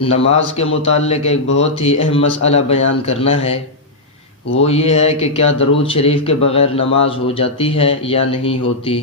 نماز کے متعلق ایک بہت ہی اہم مسئلہ بیان کرنا ہے، وہ یہ ہے کہ کیا درود شریف کے بغیر نماز ہو جاتی ہے یا نہیں ہوتی؟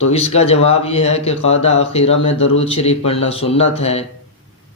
تو اس کا جواب یہ ہے کہ قاعدہ اخیرہ میں درود شریف پڑھنا سنت ہے،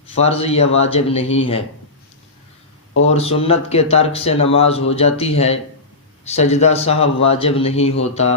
فرض یا واجب نہیں ہے، اور سنت کے ترک سے نماز ہو جاتی ہے، سجدہ سہو واجب نہیں ہوتا،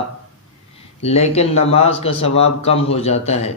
لیکن نماز کا ثواب کم ہو جاتا ہے۔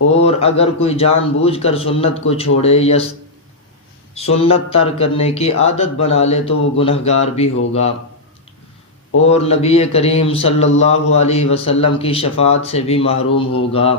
اور اگر کوئی جان بوجھ کر سنت کو چھوڑے یا سنت ترک کرنے کی عادت بنا لے تو وہ گنہگار بھی ہوگا، اور نبی کریم صلی اللہ علیہ وسلم کی شفاعت سے بھی محروم ہوگا۔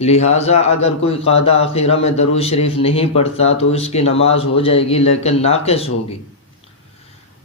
لہٰذا اگر کوئی قاعدہ اخیرہ میں درود شریف نہیں پڑھتا تو اس کی نماز ہو جائے گی لیکن ناقص ہوگی،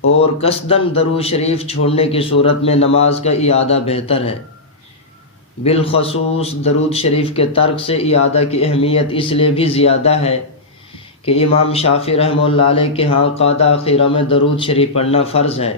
اور قصداً درود شریف چھوڑنے کی صورت میں نماز کا اعادہ بہتر ہے۔ بالخصوص درود شریف کے ترک سے اعادہ کی اہمیت اس لیے بھی زیادہ ہے کہ امام شافعی رحمہ اللہ علیہ کے ہاں قاعدہ اخیرہ میں درود شریف پڑھنا فرض ہے،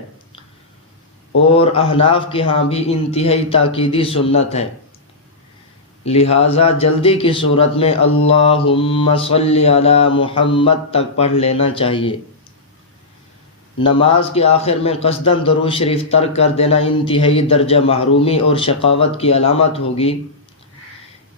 اور احناف کے ہاں بھی انتہائی تاکیدی سنت ہے، لہٰذا جلدی کی صورت میں اللہم صلی علی محمد تک پڑھ لینا چاہیے۔ نماز کے آخر میں قصداً درود شریف ترک کر دینا انتہائی درجہ محرومی اور شقاوت کی علامت ہوگی۔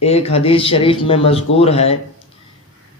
ایک حدیث شریف میں مذکور ہے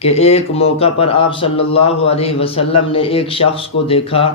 کہ ایک موقع پر آپ صلی اللہ علیہ وسلم نے ایک شخص کو دیکھا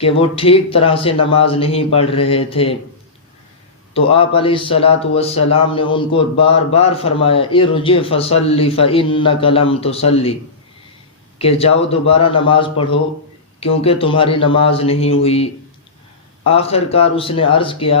کہ وہ ٹھیک طرح سے نماز نہیں پڑھ رہے تھے، تو آپ علیہ الصلاۃ والسلام نے ان کو بار بار فرمایا ارجع فصلی فإنک لم تصلی، کہ جاؤ دوبارہ نماز پڑھو کیونکہ تمہاری نماز نہیں ہوئی۔ آخر کار اس نے عرض کیا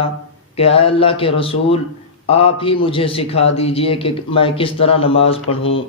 کہ اے اللہ کے رسول، آپ ہی مجھے سکھا دیجئے کہ میں کس طرح نماز پڑھوں۔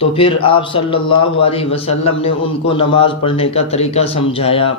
تو پھر آپ صلی اللہ علیہ وسلم نے ان کو نماز پڑھنے کا طریقہ سمجھایا،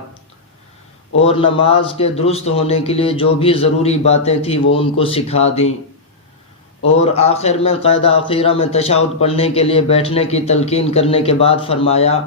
اور نماز کے درست ہونے کے لیے جو بھی ضروری باتیں تھیں وہ ان کو سکھا دیں، اور آخر میں قاعدہ اخیرہ میں تشہد پڑھنے کے لیے بیٹھنے کی تلقین کرنے کے بعد فرمایا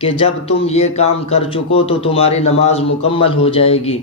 کہ جب تم یہ کام کر چکو تو تمہاری نماز مکمل ہو جائے گی۔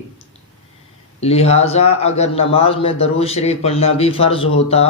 لہٰذا اگر نماز میں درود شریف پڑھنا بھی فرض ہوتا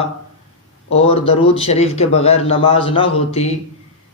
اور درود شریف کے بغیر نماز نہ ہوتی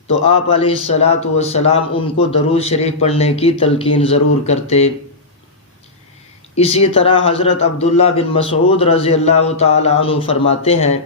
تو آپ علیہ الصلاۃ والسلام ان کو درود شریف پڑھنے کی تلقین ضرور کرتے۔ اسی طرح حضرت عبداللہ بن مسعود رضی اللہ تعالی عنہ فرماتے ہیں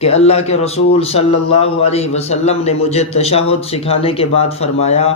کہ اللہ کے رسول صلی اللہ علیہ وسلم نے مجھے تشہد سکھانے کے بعد فرمایا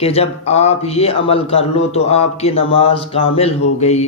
کہ جب آپ یہ عمل کر لو تو آپ کی نماز کامل ہو گئی۔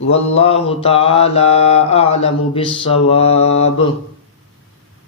واللہ تعالی اعلم بالصواب۔